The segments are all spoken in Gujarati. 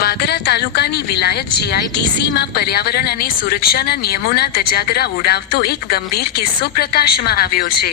વાગરા તાલુકાની વિલાયત જીઆઈડીસીમાં પર્યાવરણ અને સુરક્ષાના નિયમોના ધજાગરા ઉડાવતો એક ગંભીર કિસ્સો પ્રકાશમાં આવ્યો છે.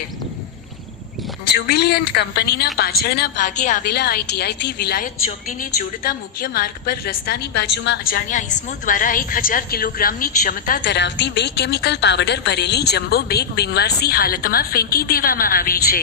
જ્યુબિલિયન્ટ કંપનીના પાછળના ભાગે આવેલા આઈટીઆઈથી વિલાયત ચોકડીને જોડતા મુખ્ય માર્ગ પર રસ્તાની બાજુમાં અજાણ્યા ઈસમો દ્વારા 1000 કિલોગ્રામની ક્ષમતા ધરાવતી 2 કેમિકલ પાવડર ભરેલી જમ્બો બેગ બિનવારસી હાલતમાં ફેંકી દેવામાં આવી છે.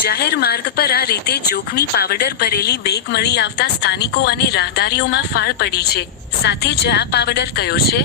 જાહેર માર્ગ પર આ રીતે જોખમી પાવડર ભરેલી બેગ મળી આવતા સ્થાનિકો અને રાહદારીઓમાં ફાળ પડી છે. સાથે જ આ પાવડર કયો છે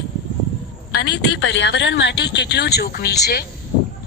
અને તે પર્યાવરણ માટે કેટલો જોખમી છે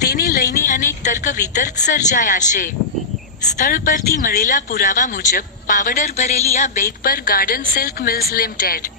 તેને લઈને અનેક તર્ક વિતર્ક સર્જાયા છે. સ્થળ પરથી મળેલા પુરાવા મુજબ પાવડર ભરેલી આ બેગ પર ગાર્ડન સિલ્ક મિલ્સ લિમિટેડ,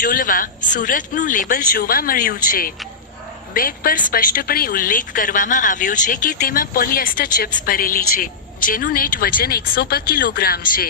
જોલવા, સુરતનું લેબલ જોવા મળ્યું છે. બેગ પર સ્પષ્ટપણે ઉલ્લેખ કરવામાં આવ્યો છે કે તેમાં પોલિએસ્ટર ચિપ્સ ભરેલી છે, જેનું નેટ વજન 100 કિલોગ્રામ છે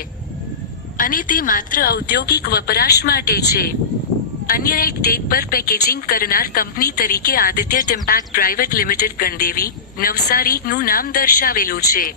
અને તે માત્ર ઔદ્યોગિક વપરાશ માટે છે. અન્ય એક ટેગ પર પેકેજિંગ કરનાર કંપની તરીકે આદિત્ય ટિમ્પેક્ટ પ્રાઇવેટ લિમિટેડ ગણદેવી, નવસારી નું નામ દર્શાવેલું છે.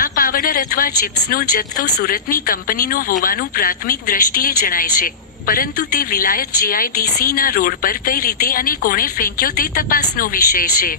આ પાવડર અથવા ચિપ્સનો જથ્થો સુરતની કંપનીનો હોવાનું પ્રાથમિક દ્રષ્ટિએ જણાય છે, પરંતુ તે વિલાયત જીઆઈડીસીના રોડ પર કઈ રીતે અને કોણે ફેંક્યો તે તપાસનો વિષય છે.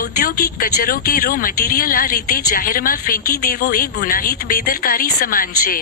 ઔદ્યોગિક કચરો કે રો મટીરીયલ આ રીતે જાહેરમાં ફેંકી દેવો એ ગુનાહિત બેદરકારી સમાન છે.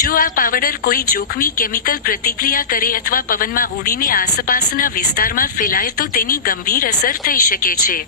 જો આ પાવડર કોઈ જોખમી કેમિકલ પ્રતિક્રિયા કરે અથવા પવનમાં ઉડીને આસપાસના વિસ્તારમાં ફેલાય તો તેની ગંભીર અસર થઈ શકે છે.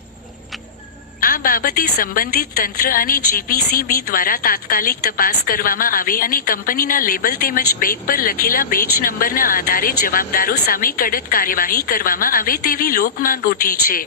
આ બાબતે સંબંધિત તંત્ર અને જીપીસીબી દ્વારા તાત્કાલિક તપાસ કરવામાં આવે અને કંપનીના લેબલ તેમજ બેગ પર લખેલા બેચ નંબરના આધારે જવાબદારો સામે કડક કાર્યવાહી કરવામાં આવે તેવી લોકમાંગ ઉઠી છે.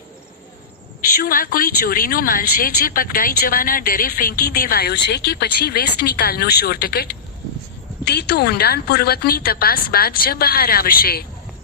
શું આ કોઈ ચોરીનો માલ છે જે પકડાઈ જવાના ડરે ફેંકી દેવાયો છે કે પછી વેસ્ટ નિકાલનો શોર્ટકટ? તે તો ઊંડાણપૂર્વકની તપાસ બાદ જ બહાર આવશે.